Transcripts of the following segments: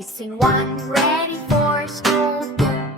Scene 1, ready for school.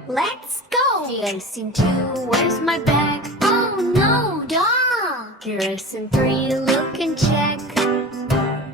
Let's go! Scene 2, where's my bag? Oh no, dog! Scene 3, look and check.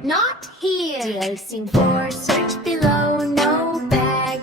Not here! Scene 4, search below, no bag.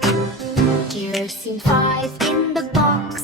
Scene 5, in the box.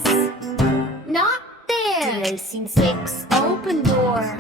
Not there! Scene 6, open door.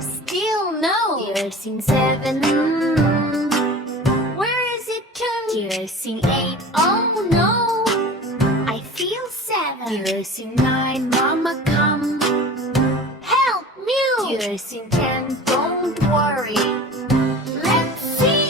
Still no! Scene 7, where is it turned? Scene 8, oh no! I feel 7. Scene 9, Mama come. Help, Mew! Scene 10, don't worry. Let's see!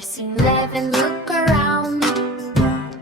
Scene 11, look around.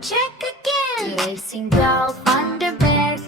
Check again. Scene 12, under bed.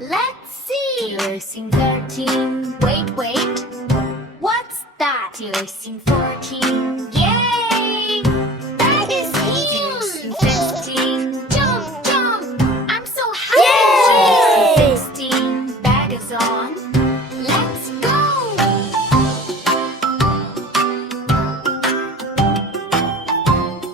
Let's see. Scene 13, wait. What's that? Scene 14, yay! That is him! Scene 15, jump! I'm so happy! Scene 16, bag is on. Let's go!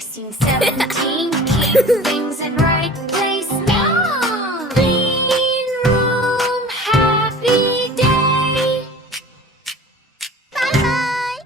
Scene 17, keep things in right place now. Clean room, happy day. Bye-bye.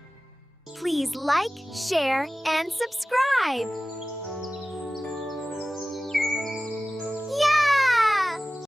Please like, share, and subscribe.